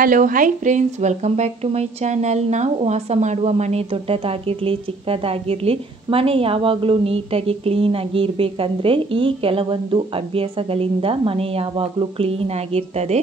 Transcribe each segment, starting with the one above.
Hello hi friends, welcome back to my channel. ನಾವು ವಾಸ ಮಾಡುವ ಮನೆ ದೊಡ್ಡದಾಗಿರಲಿ ಚಿಕ್ಕದಾಗಿರಲಿ, ಮನೆ ಯಾವಾಗಲೂ ನೀಟಾಗಿ ಕ್ಲೀನಾಗಿ ಇರಬೇಕಂದ್ರೆ ಈ ಕೆಲವೊಂದು ಅಭ್ಯಾಸಗಳಿಂದ ಮನೆ ಯಾವಾಗಲೂ ಕ್ಲೀನಾಗಿರ್ತದೆ.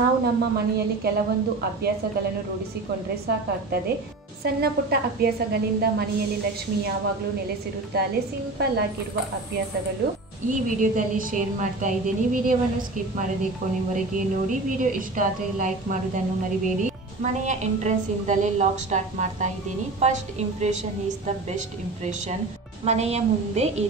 ನಾವು ನಮ್ಮ ಮನೆಯಲ್ಲಿ ಕೆಲವೊಂದು ಅಭ್ಯಾಸಗಳನ್ನು ರೂಢಿಸಿಕೊಂಡ್ರೆ ಸಾಕಾಗ್ತದೆ. ಸಣ್ಣ ಪುಟ್ಟ ಅಭ್ಯಾಸಗಳಿಂದ ಮನೆಯಲ್ಲಿ ಲಕ್ಷ್ಮಿ ಯಾವಾಗಲೂ ನೆಲೆಸಿರುತ್ತಾಳೆ. ಸಿಂಪಲ್ ಆಗಿರುವ ಅಭ್ಯಾಸಗಳು ಈ ವಿಡಿಯೋದಲ್ಲಿ ಶೇರ್ ಮಾಡ್ತಾ ಇದ್ದೀನಿ. ವಿಡಿಯೋವನ್ನು ಸ್ಕಿಪ್ ಮಾಡದೆ ಕೊನೆವರೆಗೆ ನೋಡಿ. ವಿಡಿಯೋ ಇಷ್ಟ ಆದರೆ ಲೈಕ್ ಮಾಡೋದನ್ನು ಮರಿಬೇಡಿ. ಮನೆಯ ಎಂಟ್ರೆನ್ಸ್ ಇಂದಲೇ ಲಾಗ್ ಸ್ಟಾರ್ಟ್ ಮಾಡ್ತಾ ಇದ್ದೀನಿ. First impression is the best impression. ಮನೆಯ ಮುಂದೆ ಈ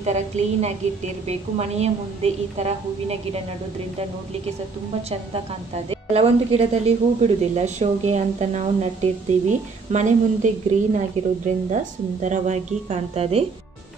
ತರ ಕ್ಲೀನ್ ಆಗಿ ಇಟ್ಟಿರಬೇಕು. ಮನೆಯ ಮುಂದೆ ಈ ತರ ಹೂವಿನ ಗಿಡ ನೆಡೋದ್ರಿಂದ ನೋಡ್ಲಿಕ್ಕೆ ಸಹ ತುಂಬಾ ಚಂದ ಕಾಣ್ತದೆ. ಕೆಲವೊಂದು ಗಿಡದಲ್ಲಿ ಹೂ ಬಿಡುದಿಲ್ಲ, ಶೋಗೆ ಅಂತ ನಾವು ನಟ್ಟಿರ್ತೀವಿ. ಮನೆ ಮುಂದೆ ಗ್ರೀನ್ ಆಗಿರೋದ್ರಿಂದ ಸುಂದರವಾಗಿ ಕಾಣ್ತದೆ.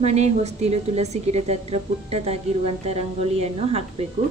ಮನೆ ಹೊಸ್ತಿಲು ತುಳಸಿ ಗಿಡದ ಹತ್ರ ಪುಟ್ಟದಾಗಿರುವಂಥ ರಂಗೋಲಿಯನ್ನು ಹಾಕಬೇಕು.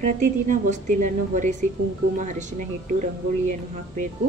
ಪ್ರತಿದಿನ ಹೊಸ್ತಿಲನ್ನು ಹೊರೆಸಿ ಕುಂಕುಮ ಅರಿಶಿನ ಇಟ್ಟು ರಂಗೋಲಿಯನ್ನು ಹಾಕಬೇಕು.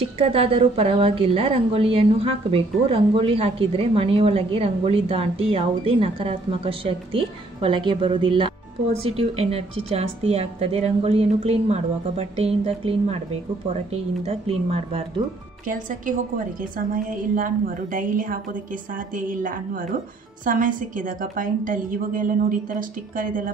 ಚಿಕ್ಕದಾದರೂ ಪರವಾಗಿಲ್ಲ, ರಂಗೋಲಿಯನ್ನು ಹಾಕಬೇಕು. ರಂಗೋಲಿ ಹಾಕಿದರೆ ಮನೆಯೊಳಗೆ ರಂಗೋಲಿ ದಾಟಿ ಯಾವುದೇ ನಕಾರಾತ್ಮಕ ಶಕ್ತಿ ಒಳಗೆ ಬರುವುದಿಲ್ಲ. ಪಾಸಿಟಿವ್ ಎನರ್ಜಿ ಜಾಸ್ತಿ ಆಗ್ತದೆ. ರಂಗೋಲಿಯನ್ನು ಕ್ಲೀನ್ ಮಾಡುವಾಗ ಬಟ್ಟೆಯಿಂದ ಕ್ಲೀನ್ ಮಾಡಬೇಕು, ಪೊರಕೆಯಿಂದ ಕ್ಲೀನ್ ಮಾಡಬಾರ್ದು. ಕೆಲಸಕ್ಕೆ ಹೋಗುವವರಿಗೆ ಸಮಯ ಇಲ್ಲ ಅನ್ನುವರು, ಡೈಲಿ ಹಾಕೋದಕ್ಕೆ ಸಾಧ್ಯ ಇಲ್ಲ ಅನ್ನುವರು, ಸಮಯ ಸಿಕ್ಕಿದಾಗ ಪೈಂಟಲ್ಲಿ ಇವಾಗೆಲ್ಲ ನೋಡಿ ಈ ಥರ ಸ್ಟಿಕ್ಕರ್ ಇದೆಲ್ಲ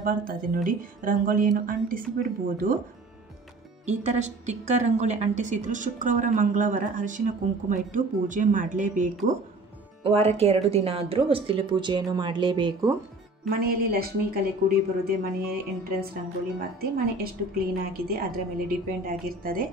ಬರ್ತದೆ ನೋಡಿ, ರಂಗೋಲಿಯನ್ನು ಅಂಟಿಸಿ ಬಿಡ್ಬೋದು. ಈ ಥರ ಸ್ಟಿಕ್ಕರ್ ರಂಗೋಲಿ ಅಂಟಿಸಿದ್ರು ಶುಕ್ರವಾರ ಮಂಗಳವಾರ ಅರಿಶಿನ ಕುಂಕುಮ ಇಟ್ಟು ಪೂಜೆ ಮಾಡಲೇಬೇಕು. ವಾರಕ್ಕೆ 2 ದಿನ ಆದರೂ ಹೊಸ್ತಿಲು ಪೂಜೆಯನ್ನು ಮಾಡಲೇಬೇಕು. ಮನೆಯಲ್ಲಿ ಲಕ್ಷ್ಮೀ ಕಲೆ ಕೂಡಿ ಬರುವುದೇ ಮನೆಯ ಎಂಟ್ರೆನ್ಸ್ ರಂಗೋಲಿ ಮತ್ತು ಮನೆ ಎಷ್ಟು ಕ್ಲೀನ್ ಆಗಿದೆ ಅದರ ಮೇಲೆ ಡಿಪೆಂಡ್ ಆಗಿರ್ತದೆ.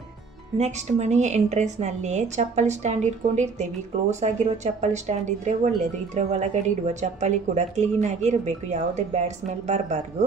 ನೆಕ್ಸ್ಟ್, ಮನೆಯ ಎಂಟ್ರೆನ್ಸ್ನಲ್ಲಿಯೇ ಚಪ್ಪಲಿ ಸ್ಟ್ಯಾಂಡ್ ಇಟ್ಕೊಂಡಿರ್ತೇವೆ. ಕ್ಲೋಸ್ ಆಗಿರೋ ಚಪ್ಪಲಿ ಸ್ಟ್ಯಾಂಡ್ ಇದ್ರೆ ಒಳ್ಳೆಯದು. ಇದರ ಒಳಗಡೆ ಇಡುವ ಚಪ್ಪಲಿ ಕೂಡ ಕ್ಲೀನ್ ಆಗಿ ಇರಬೇಕು, ಯಾವುದೇ ಬ್ಯಾಡ್ ಸ್ಮೆಲ್ ಬರಬಾರ್ದು.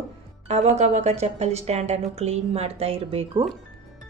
ಆವಾಗವಾಗ ಚಪ್ಪಲಿ ಸ್ಟ್ಯಾಂಡನ್ನು ಕ್ಲೀನ್ ಮಾಡ್ತಾ ಇರಬೇಕು.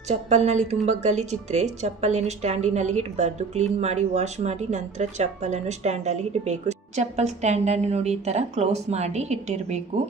ಚಪ್ಪಲ್ನಲ್ಲಿ ತುಂಬ ಗಲೀಜಿದ್ರೆ ಚಪ್ಪಲಿಯನ್ನು ಸ್ಟ್ಯಾಂಡಿನಲ್ಲಿ ಇಡಬಾರ್ದು. ಕ್ಲೀನ್ ಮಾಡಿ ವಾಶ್ ಮಾಡಿ ನಂತರ ಚಪ್ಪಲನ್ನು ಸ್ಟ್ಯಾಂಡಲ್ಲಿ ಇಡಬೇಕು. ಚಪ್ಪಲ್ ಸ್ಟ್ಯಾಂಡನ್ನು ನೋಡಿ ಈ ಥರ ಕ್ಲೋಸ್ ಮಾಡಿ ಇಟ್ಟಿರಬೇಕು.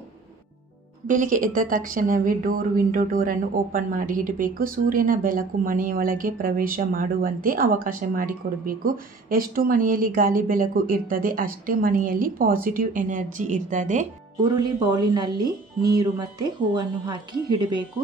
ಬೆಳಿಗ್ಗೆ ಎದ್ದ ತಕ್ಷಣವೇ ವಿಂಡೋ ಡೋರನ್ನು ಓಪನ್ ಮಾಡಿ ಇಡಬೇಕು. ಸೂರ್ಯನ ಬೆಳಕು ಮನೆಯ ಒಳಗೆ ಪ್ರವೇಶ ಮಾಡುವಂತೆ ಅವಕಾಶ ಮಾಡಿಕೊಡಬೇಕು. ಎಷ್ಟು ಮನೆಯಲ್ಲಿ ಗಾಳಿ ಬೆಳಕು ಇರ್ತದೆ ಅಷ್ಟೇ ಮನೆಯಲ್ಲಿ ಪಾಸಿಟಿವ್ ಎನರ್ಜಿ ಇರ್ತದೆ. ಉರುಳಿ ಬೌಲಿನಲ್ಲಿ ನೀರು ಮತ್ತು ಹೂವನ್ನು ಹಾಕಿ ಇಡಬೇಕು.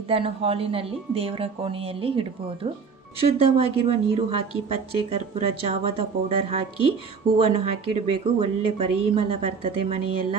ಇದನ್ನು ಹಾಲಿನಲ್ಲಿ ದೇವರ ಕೋಣೆಯಲ್ಲಿ ಇಡಬಹುದು. ಶುದ್ಧವಾಗಿರುವ ನೀರು ಹಾಕಿ ಪಚ್ಚೆ ಕರ್ಪೂರ ಜಾವದ ಪೌಡರ್ ಹಾಕಿ ಹೂವನ್ನು ಹಾಕಿಡಬೇಕು. ಒಳ್ಳೆ ಪರಿಮಳ ಬರ್ತದೆ ಮನೆಯೆಲ್ಲ.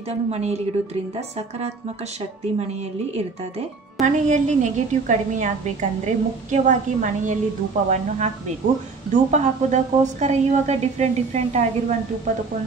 ಇದನ್ನು ಮನೆಯಲ್ಲಿ ಇಡೋದ್ರಿಂದ ಸಕಾರಾತ್ಮಕ ಶಕ್ತಿ ಮನೆಯಲ್ಲಿ ಇರ್ತದೆ. ಮನೆಯಲ್ಲಿ ನೆಗೆಟಿವ್ ಕಡಿಮೆ ಆಗಬೇಕಂದ್ರೆ ಮುಖ್ಯವಾಗಿ ಮನೆಯಲ್ಲಿ ಧೂಪವನ್ನು ಹಾಕಬೇಕು. ಧೂಪ ಹಾಕೋದಕ್ಕೋಸ್ಕರ ಇವಾಗ ಡಿಫ್ರೆಂಟ್ ಆಗಿರುವಂಥ ಧೂಪದ ಕೋನ್,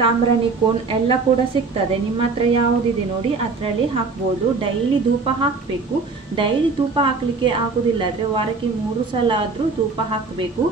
ಸಾಂಬ್ರಾಣಿ ಕೋನ್ ಎಲ್ಲ ಕೂಡ ಸಿಗ್ತದೆ. ನಿಮ್ಮ ಹತ್ರ ಯಾವುದಿದೆ ನೋಡಿ ಅದರಲ್ಲಿ ಹಾಕ್ಬೋದು. ಡೈಲಿ ಧೂಪ ಹಾಕಬೇಕು. ಡೈಲಿ ಧೂಪ ಹಾಕಲಿಕ್ಕೆ ಆಗೋದಿಲ್ಲ ಆದರೆ ವಾರಕ್ಕೆ 3 ಸಲ ಆದರೂ ಧೂಪ ಹಾಕಬೇಕು.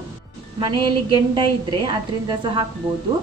ಮನೆಯಲ್ಲಿ ಗೆಂಡ ಇದ್ದರೆ ಅದರಿಂದ ಸಹ ಹಾಕ್ಬೋದು.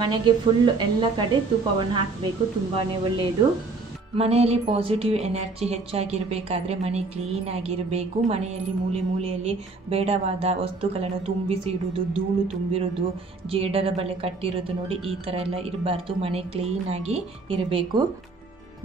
ಮನೆಗೆ ಫುಲ್ ಎಲ್ಲ ಕಡೆ ಧೂಪವನ್ನು ಹಾಕಬೇಕು, ತುಂಬಾ ಒಳ್ಳೆಯದು. ಮನೆಯಲ್ಲಿ ಪಾಸಿಟಿವ್ ಎನರ್ಜಿ ಹೆಚ್ಚಾಗಿರಬೇಕಾದ್ರೆ ಮನೆ ಕ್ಲೀನ್ ಆಗಿರಬೇಕು. ಮನೆಯಲ್ಲಿ ಮೂಲೆಯಲ್ಲಿ ಬೇಡವಾದ ವಸ್ತುಗಳನ್ನು ತುಂಬಿಸಿ ಇಡುವುದು, ಧೂಳು ತುಂಬಿರೋದು, ಜೇಡರ ಬಳೆ ಕಟ್ಟಿರೋದು ನೋಡಿ ಈ ಥರ ಎಲ್ಲ ಇರಬಾರ್ದು. ಮನೆ ಕ್ಲೀನಾಗಿ ಇರಬೇಕು.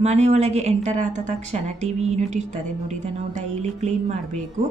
ಮನೆಯೊಳಗೆ ಎಂಟರ್ ಆದ ತಕ್ಷಣ ಟಿವಿ ಯೂನಿಟ್ ಇರ್ತದೆ ನೋಡಿ, ಇದನ್ನು ನಾವು ಡೈಲಿ ಕ್ಲೀನ್ ಮಾಡಬೇಕು.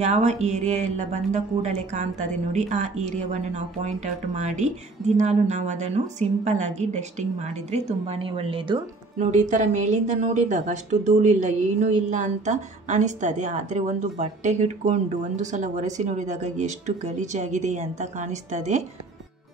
ಯಾವ ಏರಿಯಾ ಎಲ್ಲ ಬಂದ ಕೂಡಲೇ ಕಾಣ್ತದೆ ನೋಡಿ ಆ ಏರಿಯಾವನ್ನು ನಾವು ಪಾಯಿಂಟ್ ಔಟ್ ಮಾಡಿ ದಿನಾಲು ನಾವು ಅದನ್ನು ಸಿಂಪಲ್ ಆಗಿ ಡಸ್ಟಿಂಗ್ ಮಾಡಿದರೆ ತುಂಬಾ ಒಳ್ಳೆಯದು. ನೋಡಿ ಈ ಥರ ಮೇಲಿಂದ ನೋಡಿದಾಗ ಅಷ್ಟು ಧೂಳಿಲ್ಲ, ಏನೂ ಇಲ್ಲ ಅಂತ ಅನಿಸ್ತದೆ. ಆದರೆ ಒಂದು ಬಟ್ಟೆ ಹಿಡ್ಕೊಂಡು ಒಂದು ಸಲ ಒರೆಸಿ ನೋಡಿದಾಗ ಎಷ್ಟು ಗಲೀಜಾಗಿದೆ ಅಂತ ಕಾಣಿಸ್ತದೆ.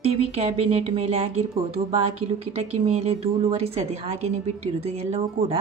ಟಿವಿ ಕ್ಯಾಬಿನೆಟ್ ಮೇಲೆ ಆಗಿರ್ಬೋದು, ಬಾಗಿಲು ಕಿಟಕಿ ಮೇಲೆ ಧೂಳು ಒರೆಸದೆ ಹಾಗೆಯೇ ಬಿಟ್ಟಿರೋದು ಎಲ್ಲವೂ ಕೂಡ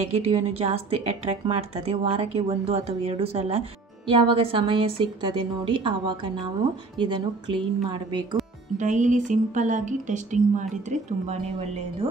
ನೆಗೆಟಿವನ್ನು ಜಾಸ್ತಿ ಅಟ್ರಾಕ್ಟ್ ಮಾಡ್ತದೆ. ವಾರಕ್ಕೆ 1 ಅಥವಾ 2 ಸಲ ಯಾವಾಗ ಸಮಯ ಸಿಗ್ತದೆ ನೋಡಿ ಆವಾಗ ನಾವು ಇದನ್ನು ಕ್ಲೀನ್ ಮಾಡಬೇಕು. ಡೈಲಿ ಸಿಂಪಲ್ ಆಗಿ ಟೆಸ್ಟಿಂಗ್ ಮಾಡಿದರೆ ತುಂಬಾ ಒಳ್ಳೆಯದು.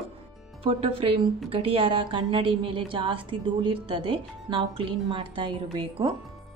ಫೋಟೋ ಫ್ರೇಮ್, ಗಡಿಯಾರ, ಕನ್ನಡಿ ಮೇಲೆ ಜಾಸ್ತಿ ಧೂಳಿರ್ತದೆ, ನಾವು ಕ್ಲೀನ್ ಮಾಡ್ತಾ ಇರಬೇಕು.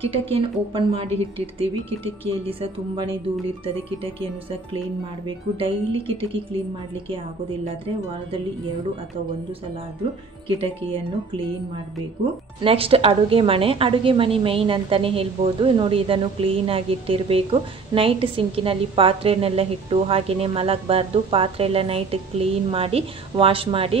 ಕಿಟಕಿಯನ್ನು ಓಪನ್ ಮಾಡಿ ಇಟ್ಟಿರ್ತೀವಿ, ಕಿಟಕಿಯಲ್ಲಿ ಸಹ ತುಂಬಾ ಧೂಳಿರ್ತದೆ, ಕಿಟಕಿಯನ್ನು ಸಹ ಕ್ಲೀನ್ ಮಾಡಬೇಕು. ಡೈಲಿ ಕಿಟಕಿ ಕ್ಲೀನ್ ಮಾಡಲಿಕ್ಕೆ ಆಗೋದಿಲ್ಲ ಆದರೆ ವಾರದಲ್ಲಿ 2 ಅಥವಾ 1 ಸಲ ಆದರೂ ಕಿಟಕಿಯನ್ನು ಕ್ಲೀನ್ ಮಾಡಬೇಕು. ನೆಕ್ಸ್ಟ್, ಅಡುಗೆ ಮನೆ ಮೈನ್ ಅಂತಲೇ ಹೇಳ್ಬೋದು. ನೋಡಿ ಇದನ್ನು ಕ್ಲೀನಾಗಿ ಇಟ್ಟಿರಬೇಕು. ನೈಟ್ ಸಿಂಕಿನಲ್ಲಿ ಪಾತ್ರೆನೆಲ್ಲ ಇಟ್ಟು ಹಾಗೆಯೇ ಮಲಗಬಾರ್ದು. ಪಾತ್ರೆ ಎಲ್ಲ ನೈಟ್ ಕ್ಲೀನ್ ಮಾಡಿ ವಾಶ್ ಮಾಡಿ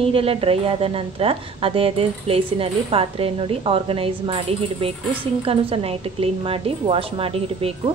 ನೀರೆಲ್ಲ ಡ್ರೈ ಆದ ನಂತರ ಅದೇ ಪ್ಲೇಸಿನಲ್ಲಿ ಪಾತ್ರೆ ನೋಡಿ ಆರ್ಗನೈಸ್ ಮಾಡಿ ಇಡಬೇಕು. ಸಿಂಕನ್ನು ಸಹ ನೈಟ್ ಕ್ಲೀನ್ ಮಾಡಿ ವಾಶ್ ಮಾಡಿ ಇಡಬೇಕು.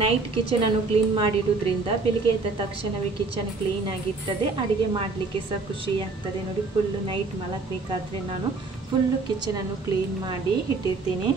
ನೈಟ್ ಕಿಚನನ್ನು ಕ್ಲೀನ್ ಮಾಡಿಡೋದ್ರಿಂದ ಬೆಳಿಗ್ಗೆ ಎದ್ದ ತಕ್ಷಣವೇ ಕಿಚನ್ ಕ್ಲೀನ್ ಆಗಿರ್ತದೆ, ಅಡುಗೆ ಮಾಡಲಿಕ್ಕೆ ಸಹ ಖುಷಿ ಆಗ್ತದೆ. ನೋಡಿ, ಫುಲ್ಲು ನೈಟ್ ಮಲಗಬೇಕಾದ್ರೆ ನಾನು ಫುಲ್ಲು ಕಿಚನನ್ನು ಕ್ಲೀನ್ ಮಾಡಿ ಇಟ್ಟಿರ್ತೀನಿ.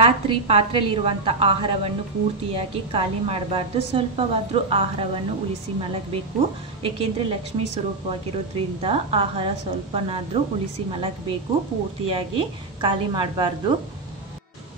ರಾತ್ರಿ ಪಾತ್ರೆಯಲ್ಲಿರುವಂಥ ಆಹಾರವನ್ನು ಪೂರ್ತಿಯಾಗಿ ಖಾಲಿ ಮಾಡಬಾರ್ದು, ಸ್ವಲ್ಪವಾದರೂ ಆಹಾರವನ್ನು ಉಳಿಸಿ ಮಲಗಬೇಕು. ಏಕೆಂದರೆ ಲಕ್ಷ್ಮೀ ಸ್ವರೂಪವಾಗಿರೋದ್ರಿಂದ ಆಹಾರ ಸ್ವಲ್ಪನಾದರೂ ಉಳಿಸಿ ಮಲಗಬೇಕು, ಪೂರ್ತಿಯಾಗಿ ಖಾಲಿ ಮಾಡಬಾರ್ದು.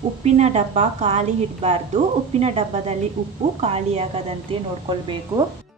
ಉಪ್ಪಿನ ಡಬ್ಬ ಖಾಲಿ ಇಡಬಾರ್ದು, ಉಪ್ಪಿನ ಡಬ್ಬದಲ್ಲಿ ಉಪ್ಪು ಖಾಲಿಯಾಗದಂತೆ ನೋಡ್ಕೊಳ್ಬೇಕು.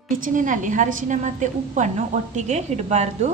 ಕಿಚನಿನಲ್ಲಿ ಅರಿಶಿನ ಮತ್ತು ಉಪ್ಪನ್ನು ಒಟ್ಟಿಗೆ ಇಡಬಾರ್ದು.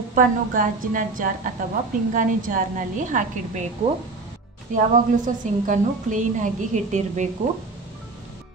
ಉಪ್ಪನ್ನು ಗಾಜಿನ ಜಾರ್ ಅಥವಾ ಪಿಂಗಾಣಿ ಜಾರ್ನಲ್ಲಿ ಹಾಕಿಡಬೇಕು. ಯಾವಾಗಲೂ ಸಹ ಸಿಂಕನ್ನು ಕ್ಲೀನಾಗಿ ಇಟ್ಟಿರಬೇಕು.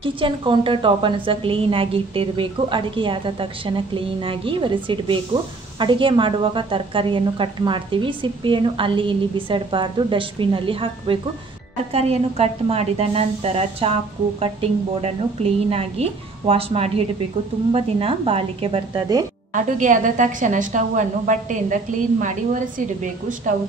ಕಿಚನ್ ಕೌಂಟರ್ ಟಾಪನ್ನು ಸಹ ಕ್ಲೀನಾಗಿ ಇಟ್ಟಿರಬೇಕು. ಅಡುಗೆಯಾದ ತಕ್ಷಣ ಕ್ಲೀನಾಗಿ ಒರೆಸಿಡಬೇಕು. ಅಡುಗೆ ಮಾಡುವಾಗ ತರಕಾರಿಯನ್ನು ಕಟ್ ಮಾಡ್ತೀವಿ, ಸಿಪ್ಪೆಯನ್ನು ಅಲ್ಲಿ ಇಲ್ಲಿ ಬಿಸಾಡಬಾರ್ದು, ಡಸ್ಟ್ಬಿನ್ನಲ್ಲಿ ಹಾಕಬೇಕು. ತರಕಾರಿಯನ್ನು ಕಟ್ ಮಾಡಿದ ನಂತರ ಚಾಕು, ಕಟ್ಟಿಂಗ್ ಬೋರ್ಡನ್ನು ಕ್ಲೀನಾಗಿ ವಾಶ್ ಮಾಡಿ ಇಡಬೇಕು. ತುಂಬ ದಿನ ಬಾಳಿಕೆ ಬರ್ತದೆ. ಅಡುಗೆ ಆದ ತಕ್ಷಣ ಸ್ಟವ್ ಅನ್ನು ಬಟ್ಟೆಯಿಂದ ಕ್ಲೀನ್ ಮಾಡಿ ಒರೆಸಿಡಬೇಕು. ಸ್ಟವ್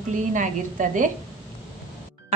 ಕ್ಲೀನ್ ಆಗಿರ್ತದೆ.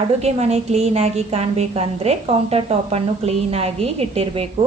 ಅಡುಗೆ ಮನೆ ಕ್ಲೀನಾಗಿ ಕಾಣಬೇಕಂದ್ರೆ ಕೌಂಟರ್ ಟಾಪನ್ನು ಕ್ಲೀನಾಗಿ ಇಟ್ಟಿರಬೇಕು.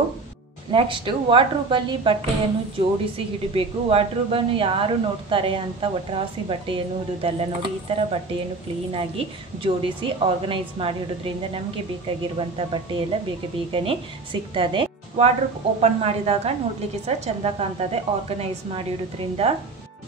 ನೆಕ್ಸ್ಟ್ ವಾರ್ಡ್ರೋಬಲ್ಲಿ ಬಟ್ಟೆಯನ್ನು ಜೋಡಿಸಿ ಇಡಬೇಕು. ವಾರ್ಡ್ರೋಬನ್ನು ಯಾರು ನೋಡ್ತಾರೆ ಅಂತ ಒಟ್ರಾಸಿ ಬಟ್ಟೆಯನ್ನು ಇಡುವುದಲ್ಲ. ನೋಡಿ, ಈ ಥರ ಬಟ್ಟೆಯನ್ನು ಕ್ಲೀನಾಗಿ ಜೋಡಿಸಿ ಆರ್ಗನೈಸ್ ಮಾಡಿ ಇಡೋದ್ರಿಂದ ನಮಗೆ ಬೇಕಾಗಿರುವಂಥ ಬಟ್ಟೆ ಎಲ್ಲ ಬೇಗನೆ ಸಿಗ್ತದೆ. ವಾರ್ಡ್ರೋಬ್ ಓಪನ್ ಮಾಡಿದಾಗ ನೋಡಲಿಕ್ಕೆ ಸಹ ಚೆಂದ ಕಾಣ್ತದೆ ಆರ್ಗನೈಸ್ ಮಾಡಿ ಇಡೋದ್ರಿಂದ.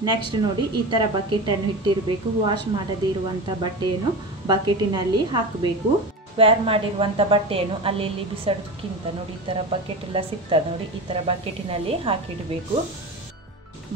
ನೆಕ್ಸ್ಟ್ ನೋಡಿ, ಈ ಥರ ಬಕೆಟನ್ನು ಇಟ್ಟಿರಬೇಕು. ವಾಶ್ ಮಾಡದೇ ಇರುವಂಥ ಬಟ್ಟೆಯನ್ನು ಬಕೆಟಿನಲ್ಲಿ ಹಾಕಬೇಕು. ವೇರ್ ಮಾಡಿರುವಂಥ ಬಟ್ಟೆಯನ್ನು ಅಲ್ಲಿ ಇಲ್ಲಿ ಬಿಸಾಡೋದಕ್ಕಿಂತ ನೋಡಿ, ಈ ಥರ ಬಕೆಟ್ ಎಲ್ಲ ಸಿಗ್ತದೆ ನೋಡಿ, ಈ ಥರ ಬಕೆಟಿನಲ್ಲಿ ಹಾಕಿಡಬೇಕು.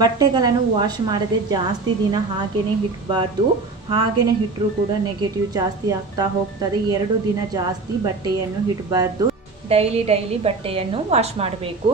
ಬಟ್ಟೆಗಳನ್ನು ವಾಶ್ ಮಾಡದೆ ಜಾಸ್ತಿ ದಿನ ಹಾಗೇನೆ ಇಡಬಾರ್ದು. ಹಾಗೇನೆ ಇಟ್ಟರೂ ಕೂಡ ನೆಗೆಟಿವ್ ಜಾಸ್ತಿ ಆಗ್ತಾ ಹೋಗ್ತದೆ. 2 ದಿನ ಜಾಸ್ತಿ ಬಟ್ಟೆಯನ್ನು ಇಡಬಾರ್ದು. ಡೈಲಿ ಬಟ್ಟೆಯನ್ನು ವಾಶ್ ಮಾಡಬೇಕು.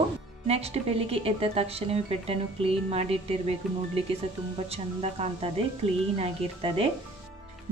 ನೆಕ್ಸ್ಟ್ ಬೆಳಿಗ್ಗೆ ಎದ್ದ ತಕ್ಷಣವೇ ಬೆಡ್ಡನ್ನು ಕ್ಲೀನ್ ಮಾಡಿ ಇಟ್ಟಿರಬೇಕು. ನೋಡಲಿಕ್ಕೆ ಸಹ ತುಂಬ ಚೆಂದ ಕಾಣ್ತದೆ, ಕ್ಲೀನ್ ಆಗಿರ್ತದೆ.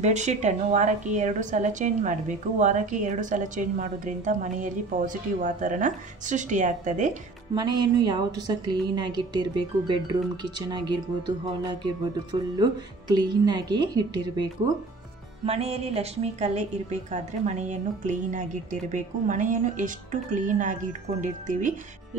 ಬೆಡ್ಶೀಟನ್ನು ವಾರಕ್ಕೆ 2 ಸಲ ಚೇಂಜ್ ಮಾಡಬೇಕು. ವಾರಕ್ಕೆ 2 ಸಲ ಚೇಂಜ್ ಮಾಡೋದ್ರಿಂದ ಮನೆಯಲ್ಲಿ ಪಾಸಿಟಿವ್ ವಾತಾವರಣ ಸೃಷ್ಟಿಯಾಗ್ತದೆ. ಮನೆಯನ್ನು ಯಾವುದು ಸಹ ಕ್ಲೀನಾಗಿ ಇಟ್ಟಿರಬೇಕು. ಬೆಡ್ರೂಮ್, ಕಿಚನ್ ಆಗಿರ್ಬೋದು, ಹಾಲ್ ಆಗಿರ್ಬೋದು, ಫುಲ್ಲು ಕ್ಲೀನಾಗಿ ಇಟ್ಟಿರಬೇಕು. ಮನೆಯಲ್ಲಿ ಲಕ್ಷ್ಮೀ ಕಲೆ ಇರಬೇಕಾದ್ರೆ ಮನೆಯನ್ನು ಕ್ಲೀನಾಗಿ ಇಟ್ಟಿರಬೇಕು. ಮನೆಯನ್ನು ಎಷ್ಟು ಕ್ಲೀನಾಗಿ ಇಟ್ಕೊಂಡಿರ್ತೀವಿ,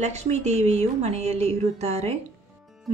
ಲಕ್ಷ್ಮೀ ದೇವಿಯು ಮನೆಯಲ್ಲಿ ಇರುತ್ತಾರೆ.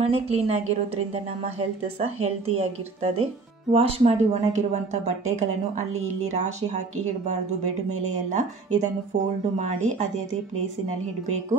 ಮನೆ ಕ್ಲೀನಾಗಿರೋದ್ರಿಂದ ನಮ್ಮ ಹೆಲ್ತ್ ಸಹ ಹೆಲ್ತಿಯಾಗಿರ್ತದೆ. ವಾಶ್ ಮಾಡಿ ಒಣಗಿರುವಂಥ ಬಟ್ಟೆಗಳನ್ನು ಅಲ್ಲಿ ಇಲ್ಲಿ ರಾಶಿ ಹಾಕಿ ಇಡಬಾರ್ದು. ಬೆಡ್ ಮೇಲೆ ಎಲ್ಲ ಇದನ್ನು ಫೋಲ್ಡ್ ಮಾಡಿ ಅದೇ ಪ್ಲೇಸಿನಲ್ಲಿ ಇಡಬೇಕು.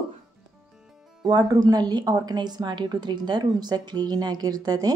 ವಾರ್ಡ್ರೂಮ್ನಲ್ಲಿ ಆರ್ಗನೈಸ್ ಮಾಡಿ ಇಡೋದ್ರಿಂದ ರೂಮ್ ಸಹ ಕ್ಲೀನಾಗಿರ್ತದೆ.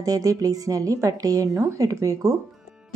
ಅದೇ ಪ್ಲೇಸಿನಲ್ಲಿ ಬಟ್ಟೆಯನ್ನು ಇಡಬೇಕು.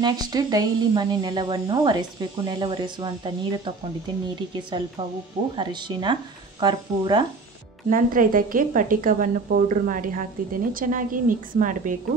ನೆಕ್ಸ್ಟ್ ಡೈಲಿ ಮನೆ ನೆಲವನ್ನು ಒರೆಸಬೇಕು. ನೆಲ ಒರೆಸುವಂಥ ನೀರು ತಗೊಂಡಿದ್ದೆ. ನೀರಿಗೆ ಸ್ವಲ್ಪ ಉಪ್ಪು, ಅರಿಶಿನ, ಕರ್ಪೂರ, ನಂತರ ಇದಕ್ಕೆ ಪಟಿಕವನ್ನು ಪೌಡ್ರ್ ಮಾಡಿ ಹಾಕ್ತಿದ್ದೇನೆ. ಚೆನ್ನಾಗಿ ಮಿಕ್ಸ್ ಮಾಡಬೇಕು.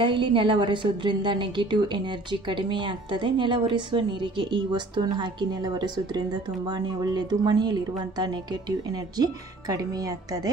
ಡೈಲಿ ನೆಲ ಒರೆಸೋದ್ರಿಂದ ನೆಗೆಟಿವ್ ಎನರ್ಜಿ ಕಡಿಮೆ ಆಗ್ತದೆ. ನೆಲ ಒರೆಸುವ ನೀರಿಗೆ ಈ ವಸ್ತುವನ್ನು ಹಾಕಿ ನೆಲ ಒರೆಸೋದ್ರಿಂದ ತುಂಬಾ ಒಳ್ಳೆಯದು. ಮನೆಯಲ್ಲಿರುವಂಥ ನೆಗೆಟಿವ್ ಎನರ್ಜಿ ಕಡಿಮೆ ಆಗ್ತದೆ.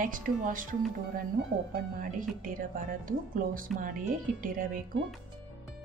ನೆಕ್ಸ್ಟ್ ವಾಶ್ರೂಮ್ ಡೋರನ್ನು ಓಪನ್ ಮಾಡಿ ಇಟ್ಟಿರಬಾರದು, ಕ್ಲೋಸ್ ಮಾಡಿಯೇ ಇಟ್ಟಿರಬೇಕು.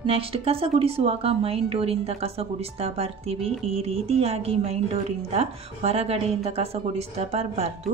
ನೆಕ್ಸ್ಟ್ ಕಸ ಗುಡಿಸುವಾಗ ಮೈನ್ ಡೋರಿಂದ ಕಸ ಗುಡಿಸ್ತಾ ಬರ್ತೀವಿ. ಈ ರೀತಿಯಾಗಿ ಮೈನ್ ಡೋರಿಂದ ಹೊರಗಡೆಯಿಂದ ಕಸ ಗುಡಿಸ್ತಾ ಬರಬಾರ್ದು.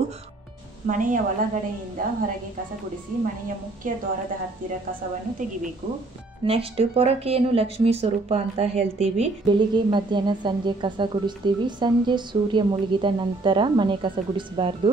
ಮನೆಯ ಒಳಗಡೆಯಿಂದ ಹೊರಗೆ ಕಸ ಗುಡಿಸಿ ಮನೆಯ ಮುಖ್ಯ ದ್ವಾರದ ಹತ್ತಿರ ಕಸವನ್ನು ತೆಗಿಬೇಕು. ನೆಕ್ಸ್ಟ್ ಪೊರಕೆಯನ್ನು ಲಕ್ಷ್ಮೀ ಸ್ವರೂಪ ಅಂತ ಹೇಳ್ತೀವಿ. ಬೆಳಿಗ್ಗೆ, ಮಧ್ಯಾಹ್ನ, ಸಂಜೆ ಕಸ ಗುಡಿಸ್ತೀವಿ. ಸಂಜೆ ಸೂರ್ಯ ಮುಳುಗಿದ ನಂತರ ಮನೆ ಕಸ ಗುಡಿಸಬಾರ್ದು.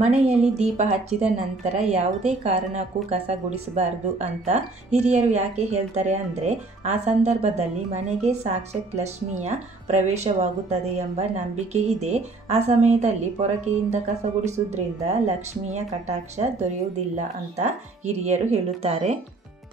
ಮನೆಯಲ್ಲಿ ದೀಪ ಹಚ್ಚಿದ ನಂತರ ಯಾವುದೇ ಕಾರಣಕ್ಕೂ ಕಸ ಗುಡಿಸಬಾರ್ದು ಅಂತ ಹಿರಿಯರು ಯಾಕೆ ಹೇಳ್ತಾರೆ ಅಂದರೆ, ಆ ಸಂದರ್ಭದಲ್ಲಿ ಮನೆಗೆ ಸಾಕ್ಷಾತ್ ಲಕ್ಷ್ಮಿಯ ಪ್ರವೇಶವಾಗುತ್ತದೆ ಎಂಬ ನಂಬಿಕೆ ಇದೆ. ಆ ಸಮಯದಲ್ಲಿ ಪೊರಕೆಯಿಂದ ಕಸ ಗುಡಿಸುವುದರಿಂದ ಲಕ್ಷ್ಮಿಯ ಕಟಾಕ್ಷ ದೊರೆಯುವುದಿಲ್ಲ ಅಂತ ಹಿರಿಯರು ಹೇಳುತ್ತಾರೆ.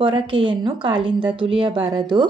ಪೊರಕೆಯನ್ನು ಕಾಲಿಂದ ತುಳಿಯಬಾರದು.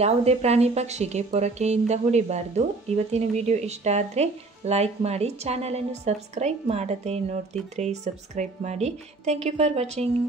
ಯಾವುದೇ ಪ್ರಾಣಿ ಪಕ್ಷಿಗೆ ಪೊರಕೆಯಿಂದ ಹೊಡಿಬಾರ್ದು. ಇವತ್ತಿನ ವಿಡಿಯೋ ಇಷ್ಟ ಆದರೆ ಲೈಕ್ ಮಾಡಿ. ಚಾನಲನ್ನು ಸಬ್ಸ್ಕ್ರೈಬ್ ಮಾಡದೆ ನೋಡ್ತಿದ್ರೆ ಸಬ್ಸ್ಕ್ರೈಬ್ ಮಾಡಿ. Thank you for watching.